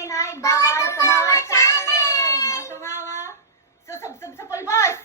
namin ay bawal tumawa challenge. Tumawa. Susubsub sa pulbos.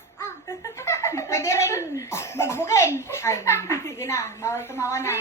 Pwede rin magbugin. Ay, sige na. Bawal tumawa na.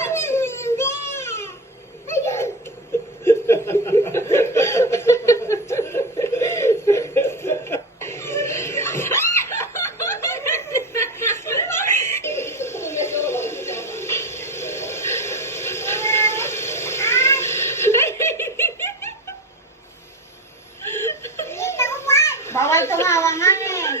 Bawal tumawa nga eh.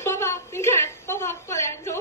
爸爸，你看，爸爸过来走。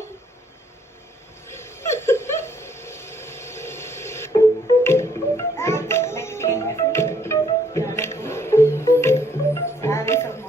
Sabi sa mo.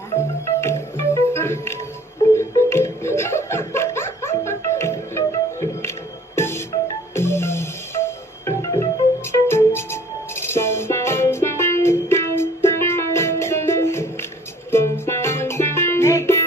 Next.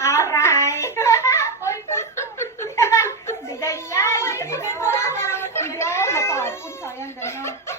Aray! Di ganyan! Hindi, matapon. Sayang ganyan.